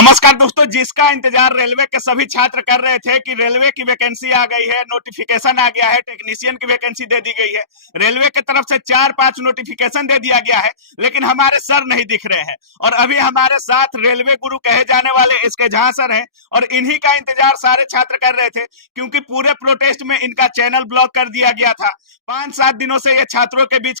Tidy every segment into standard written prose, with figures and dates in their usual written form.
नमस्कार दोस्तों, जिसका इंतजार रेलवे के सभी छात्र कर रहे थे कि रेलवे की वैकेंसी आ गई है, नोटिफिकेशन आ गया है, टेक्नीशियन की वैकेंसी दे दी गई है। रेलवे की तरफ से 4-5 नोटिफिकेशन दे दिया गया है, लेकिन हमारे सर नहीं दिख रहे हैं। और अभी हमारे साथ रेलवे गुरु कहे जाने वाले एसके झा सर हैं, और इन्हीं का इंतजार सारे छात्र कर रहे थे, क्योंकि पूरे प्रोटेस्ट में इनका चैनल ब्लॉक कर दिया गया था। 5-7 दिनों से ये छात्रों के बीच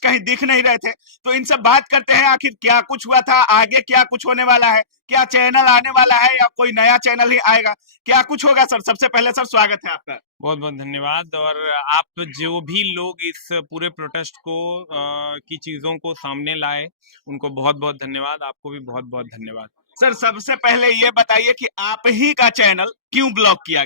कहीं दिख नहीं रहे थे। तो इनसे बात करते हैं, आखिर क्या कुछ हुआ था, आगे क्या कुछ होने वाला है, क्या चैनल आने वाला है या कोई नया चैनल ही आएगा, क्या कुछ होगा। सर, सबसे पहले सर स्वागत है आपका। बहुत बहुत धन्यवाद। और आप जो भी लोग इस पूरे प्रोटेस्ट को की चीजों को सामने लाए, उनको बहुत बहुत धन्यवाद। आपको भी बहुत बहुत धन्यवाद। सर, सबसे पहले ये बताइए कि आप ही का चैनल क्यों ब्लॉक किया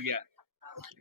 गया?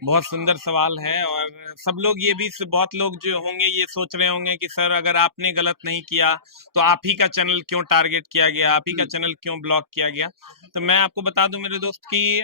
बहुत सुंदर सवाल है। और सब लोग ये भी, बहुत लोग जो होंगे ये सोच रहे होंगे कि सर अगर आपने गलत नहीं किया तो आप ही का चैनल क्यों टारगेट किया गया, आप ही का चैनल क्यों ब्लॉक किया गया। तो मैं आपको बता दूं मेरे दोस्त कि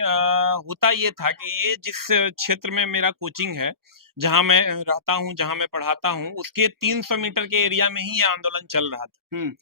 होता ये था कि ये जिस क्षेत्र में मेरा कोचिंग है, जहां मैं रहता हूं, जहां मैं पढ़ाता हूं, उसके 300 मीटर के एरिया में ही ये आंदोलन चल रहा था।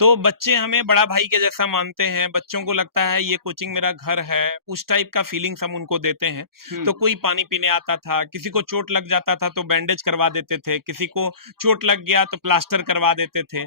तो बच्चे हमें बड़ा भाई के जैसा मानते हैं, बच्चों को लगता है ये कोचिंग मेरा घर है, उस टाइप का फीलिंग्स हम उनको देते हैं। तो कोई पानी पीने आता था, किसी को चोट लग जाता था तो बैंडेज करवा देते थे, किसी को चोट लग गया तो प्लास्टर करवा देते थे।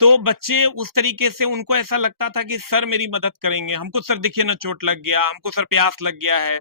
तो बच्चे उस तरीके से, उनको ऐसा लगता था कि सर मेरी मदद करेंगे, हमको सर देखिए ना चोट लग गया, हमको सर प्यास लग गया है।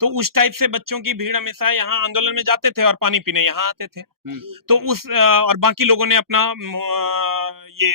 तो उस टाइप से बच्चों की भीड़ हमेशा यहाँ आंदोलन में जाते थे और पानी पीने यहाँ आते थे। तो उस और बाकी लोगों ने अपना ये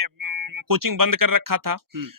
कोचिंग बंद कर रखा था।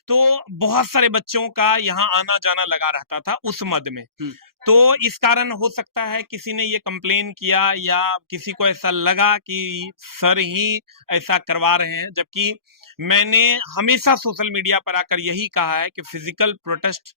तो बहुत सारे बच्चों का यहाँ आना जाना लगा रहता था उस मद में। तो इस कारण हो सकता है किसी ने ये कंप्लेन किया या किसी को ऐसा लगा कि सर ही ऐसा करवा रहे हैं, जबकि मैंने हमेशा सोशल मीडिया पर आकर यही कहा है कि फिजिकल प्रोटेस्ट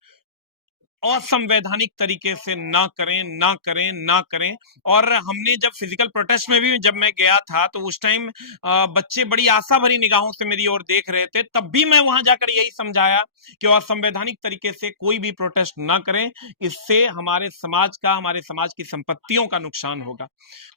असंवैधानिक तरीके से ना करें, ना करें, ना करें। और हमने जब फिजिकल प्रोटेस्ट में भी जब मैं गया था तो उस टाइम बच्चे बड़ी आशा भरी निगाहों से मेरी ओर देख रहे थे, तब भी मैं वहां जाकर यही समझाया कि असंवैधानिक तरीके से कोई भी प्रोटेस्ट ना करें, इससे हमारे समाज का, हमारे समाज की संपत्तियों का नुकसान होगा।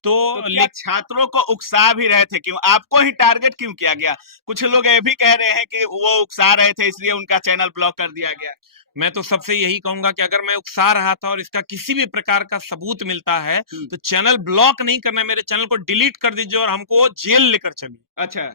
तो क्या छात्रों को उकसा भी रहे थे? क्यों आपको ही टारगेट क्यों किया गया? कुछ लोग ये भी कह रहे हैं कि वो उकसा रहे थे इसलिए उनका चैनल ब्लॉक कर दिया गया। मैं तो सबसे यही कहूंगा कि अगर मैं उकसा रहा था और इसका किसी भी प्रकार का सबूत मिलता है तो चैनल ब्लॉक नहीं करना है, मेरे चैनल को डिलीट कर दीजिए और हमको जेल लेकर चलिए। अच्छा,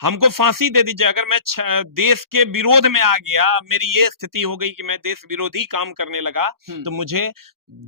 हमको फांसी दे दीजिए। अगर मैं देश के विरोध में आ गया, मेरी ये स्थिति हो गई कि मैं देश विरोधी काम करने लगा, तो मुझे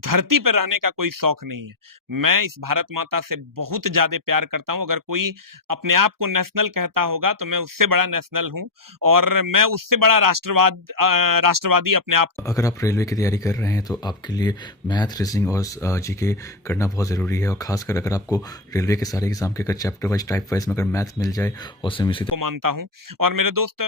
धरती पर रहने का कोई शौक नहीं है। मैं इस भारत माता से बहुत ज्यादा प्यार करता हूं। अगर कोई अपने आप को नेशनल कहता होगा तो मैं उससे बड़ा नेशनल हूं, और मैं उससे बड़ा राष्ट्रवादी अपने आप। अगर आप रेलवे की तैयारी कर रहे हैं तो आपके लिए मैथ, रीजनिंग और जीके करना बहुत ज़रूरी है। और खासकर अगर आपको रेलवे के सारे एग्जाम के अगर चैप्टर वाइज, टाइप वाइज में अगर मैथ मिल जाए और सेम इसी को मानता हूं। और मेरे दोस्त,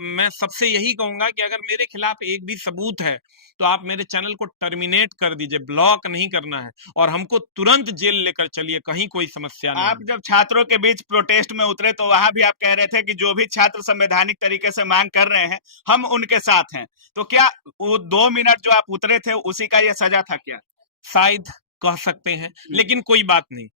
मैं सबसे यही कहूंगा कि अगर मेरे खिलाफ एक भी सबूत है तो आप मेरे चैनल को टर्मिनेट कर दीजिए, ब्लॉक नहीं करना है, और हमको तुरंत जेल लेकर चलिए, कहीं कोई समस्या नहीं। आप जब छात्रों के बीच प्रोटेस्ट में उतरे तो वहां भी आप कह रहे थे कि जो भी छात्र संवैधानिक तरीके से मांग कर रहे हैं हम उनके साथ हैं, तो क्या वो 2 मिनट जो आप उतरे थे उसी का ये सजा था क्या? शायद कह सकते हैं, लेकिन कोई बात नहीं।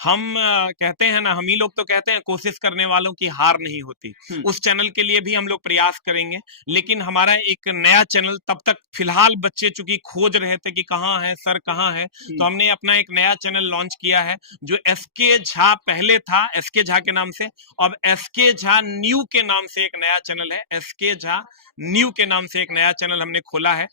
हम कहते हैं ना, हम ही लोग तो कहते हैं कोशिश करने वालों की हार नहीं होती। उस चैनल के लिए भी हम लोग प्रयास करेंगे, लेकिन हमारा एक नया चैनल, तब तक फिलहाल बच्चे चूंकि खोज रहे थे कि कहाँ है सर, कहाँ है, तो हमने अपना एक नया चैनल लॉन्च किया है जो एसके झा पहले था, एसके झा के नाम से। अब एसके झा न्यू के नाम से एक नया चैनल है, एसके झा न्यू के नाम से एक नया चैनल हमने खोला है।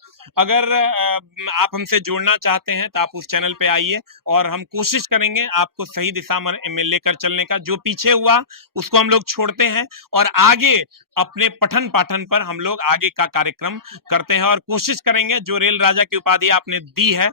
अगर आप हमसे जुड़ना चाहते हैं तो आप उस चैनल पे आइए और हम कोशिश करेंगे आपको सही दिशा में लेकर चलने का। जो पीछे हुआ उसको हम लोग छोड़ते हैं और आगे अपने पठन पाठन पर हम लोग आगे का कार्यक्रम करते हैं, और कोशिश करेंगे जो रेल राजा की उपाधि आपने दी है,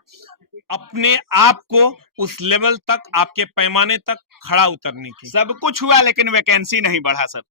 अपने आप को उस लेवल तक, आपके पैमाने तक खड़ा उतरने की। सब कुछ हुआ लेकिन वैकेंसी नहीं बढ़ा सर।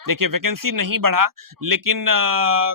देखिए, वैकेंसी नहीं बढ़ा, लेकिन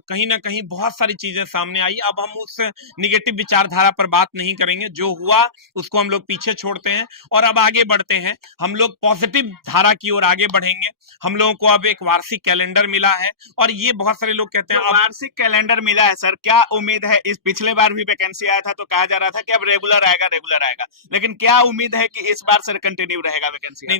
कहीं ना कहीं बहुत सारी चीजें सामने आई। अब हम उस निगेटिव विचारधारा पर बात नहीं करेंगे, जो हुआ उसको हम लोग पीछे छोड़ते हैं और अब आगे बढ़ते हैं। हम लोग पॉजिटिव धारा की ओर आगे बढ़ेंगे। हम लोगों को अब एक वार्षिक कैलेंडर मिला है, और ये बहुत सारे लोग कहते हैं अब वार्षिक कैलेंडर मिला है सर, क्या उम्मीद है? इस पिछले बार भी वैकेंसी आया था तो कहा जा रहा था कि अब रेगुलर आएगा, रेगुलर आएगा, लेकिन क्या उम्मीद है कि इस बार सर कंटिन्यू रहेगा वैकेंसी? नहीं,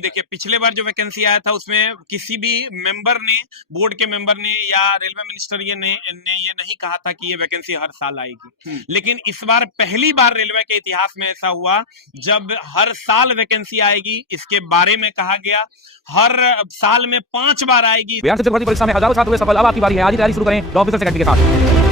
देखिए, पिछले बार जो वैकेंसी आया था उसमें किसी भी मेंबर ने, बोर्ड के मेंबर ने या रेलवे मिनिस्टर ने ये नहीं कहा था कि ये वैकेंसी हर साल आएगी, लेकिन इस बार पहली बार रेलवे के इतिहास में ऐसा हुआ जब हर साल वैकेंसी आएगी, इसके बारे में कहा गया। हर साल में 5 बार आएगी। बिहार शिक्षक भर्ती परीक्षा में हजारों छात्र हुए सफल। अब आपकी बारी है, आज ही तैयारी शुरू करें लॉ ऑफिसर सेकेंडरी के साथ।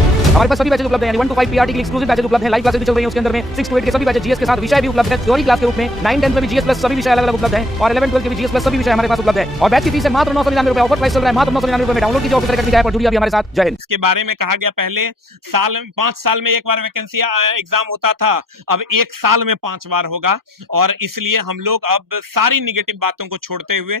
हमारे पास सभी बैचेज उपलब्ध हैं, 1 to 5 पीआरटी के एक्सक्लूसिव बैचेज उपलब्ध हैं, लाइव क्लासेस भी चल रही हैं उसके अंदर में। 6 to 8 के सभी बैचेज जीएस के साथ विषय भी उपलब्ध है थ्योरी क्लास के रूप में। 9 10 में भी जीएस प्लस सभी विषय अलग-अलग उपलब्ध हैं और 11 12 के भी जीएस प्लस सभी विषय हमारे पास उपलब्ध है। और बैच की फीस है मात्र 999 रुपए, ऑफर प्राइस चल रहा है मात्र 999 रुपए में। डाउनलोड कीजिए ऑफिसर एकेडमी ऐप और जुड़िए अभी हमारे साथ। जय हिंद। इसके बारे में कहा गया पहले 5 साल में एक बार वैकेंसी एग्जाम होता था, अब 1 साल में 5 बार होगा। और इसलिए हम लोग अब सारी निगेटिव बातों को छोड़ते हुए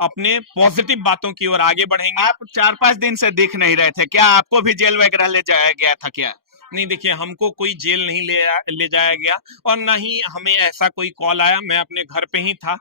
अपने पॉजिटिव बातों की ओर आगे बढ़ेंगे। आप 4-5 दिन से दिख नहीं रहे थे, क्या आपको भी जेल वगैरह ले जाया गया था क्या? नहीं, देखिए, हमको कोई जेल नहीं ले जाया गया और ना ही हमें ऐसा कोई कॉल आया। मैं अपने घर पे ही था,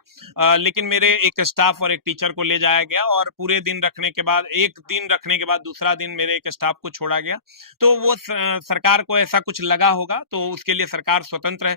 लेकिन मेरे एक स्टाफ और एक टीचर को ले जाया गया और पूरे दिन रखने के बाद, एक दिन रखने के बाद दूसरा दिन मेरे एक स्टाफ को छोड़ा गया। तो वो सरकार को ऐसा कुछ लगा होगा, तो उसके लिए सरकार स्वतंत्र है,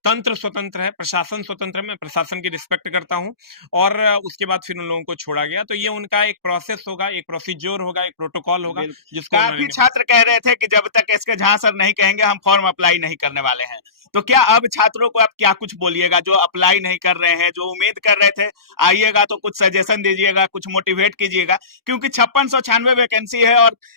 तंत्र स्वतंत्र है, प्रशासन स्वतंत्र है। मैं प्रशासन की रिस्पेक्ट करता हूँ। और उसके बाद फिर उन लोगों को छोड़ा गया। तो ये उनका एक प्रोसेस होगा, एक प्रोसीजर होगा, एक प्रोटोकॉल होगा, जिसको काफी छात्र कह रहे थे कि जब तक इसके जहां सर नहीं कहेंगे हम फॉर्म अप्लाई नहीं करने वाले हैं। तो क्या अब छात्रों को आप क्या कुछ बोलिएगा जो अप्लाई नहीं कर रहे हैं, जो उम्मीद कर रहे थे आइएगा, तो कुछ सजेशन दीजिएगा, कुछ मोटिवेट कीजिएगा, क्योंकि 5696 वैकेंसी है और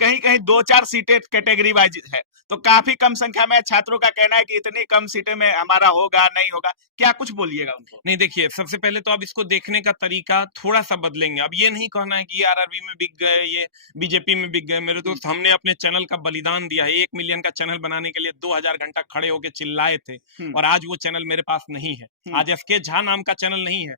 कहीं कहीं 2-4 सीटें कैटेगरी वाइज है, तो काफी कम संख्या में छात्रों का कहना है कि इतनी कम सीटें में हमारा होगा नहीं होगा। क्या कुछ बोलिएगा उनको? नहीं, देखिए, सबसे पहले तो अब इसको देखने का तरीका थोड़ा सा बदलेंगे। अब ये नहीं कहना है कि आरआरबी में बिक गए, ये बीजेपी में बिक गए। मेरे दोस्त, हमने अपने चैनल का बलिदान दिया है। 1 मिलियन का चैनल बनाने के लिए 2000 घंटा खड़े होकर चिल्लाए थे और आज वो चैनल मेरे पास नहीं है। आज एसके झा नाम का चैनल नहीं है,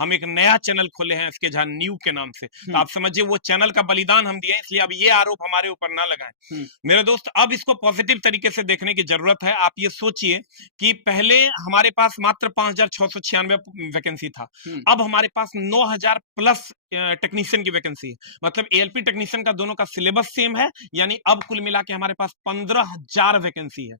हम एक नया चैनल खोले हैं एसके झा न्यू के नाम से। तो आप समझिए वो चैनल का बलिदान हम दिए, इसलिए अब ये आरोप हमारे ऊपर ना लगाएं। मेरे दोस्त, अब इसको पॉजिटिव तरीके से देखने की जरूरत है। आप ये सोचिए कि पहले हमारे पास मात्र 5696 वैकेंसी था, अब हमारे पास 9000 प्लस टेक्नीशियन की वैकेंसी है। मतलब एएलपी टेक्नीशियन का दोनों का सिलेबस सेम है, यानी अब कुल मिला के हमारे पास 15000 वैकेंसी है।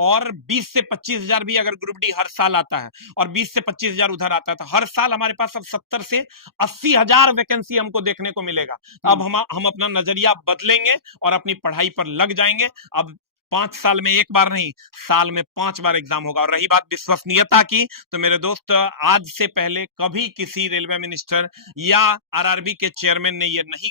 और 20 से 25000 भी अगर ग्रुप डी हर साल आता है और 20 से 25000 उधर आता है, तो हर साल हमारे पास अब 70 से 80,000 वैकेंसी हमको देखने को मिलेगा। अब हम अपना नजरिया बदलेंगे और अपनी पढ़ाई पर लग जाएंगे। अब 5 साल में एक बार नहीं, साल में 5 बार एग्जाम होगा। और रही बात विश्वसनीयता की, तो मेरे दोस्त, आज से पहले कभी किसी रेलवे मिनिस्टर या आरआरबी के चेयरमैन ने ये नहीं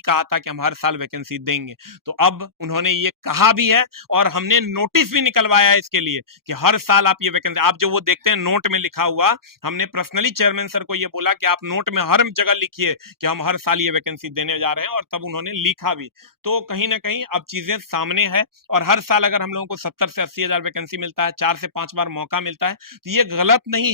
कहा था कि हम हर साल वैकेंसी देंगे। तो अब उन्होंने ये कहा भी है और हमने नोटिस भी निकलवाया है इसके लिए कि हर साल आप ये वैकेंसी, आप जो वो देखते हैं नोट में लिखा हुआ, हमने पर्सनली चेयरमैन सर को ये बोला कि आप नोट में हर जगह लिखिए कि हम हर साल ये वैकेंसी देने जा रहे हैं, और तब उन्होंने लिखा भी। तो कहीं ना कहीं अब चीजें सामने है और हर साल अगर हम लोगों को 70 से 80,000 वैकेंसी मिलता है, 4 से 5 बार मौका मिलता है, तो ये गलत नहीं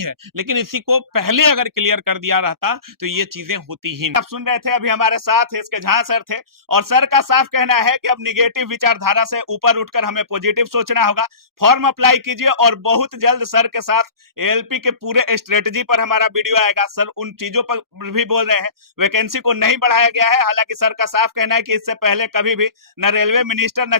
है। लेकिन इसी को पहले अगर क्लियर कर दिया रहता तो ये चीजें होती ही नहीं। आप सुन रहे थे, अभी हमारे साथ इसके झा सर थे और सर का साफ कहना है कि अब निगेटिव विचारधारा से ऊपर उठकर हमें पॉजिटिव सोचना होगा। फॉर्म अप्लाई कीजिए और बहुत जल्द सर के साथ एएलपी के पूरे स्ट्रेटजी पर हमारा वीडियो आएगा। सर उन चीजों पर भी बोल रहे हैं, वैकेंसी को नहीं बढ़ाया गया है। हालांकि सर का साफ कहना है कि इससे पहले कभी भी न रेलवे मिनिस्टर न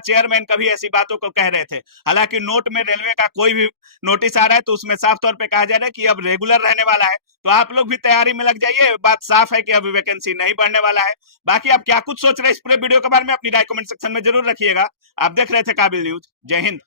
चेयरमैन कभी ऐसी बातों को कह रहे थे। हालांकि नोट में रेलवे का कोई भी नोटिस आ रहा है तो उसमें साफ तौर पे कहा जा रहा है कि अब रेगुलर रहने वाला है। तो आप लोग भी तैयारी में लग जाइए, बात साफ है कि अभी वैकेंसी नहीं बढ़ने वाला है। बाकी आप क्या कुछ सोच रहे हैं इस पूरे वीडियो के बारे में, अपनी राय कमेंट सेक्शन में जरूर रखिएगा। आप देख रहे थे काबिल न्यूज। जय हिंद।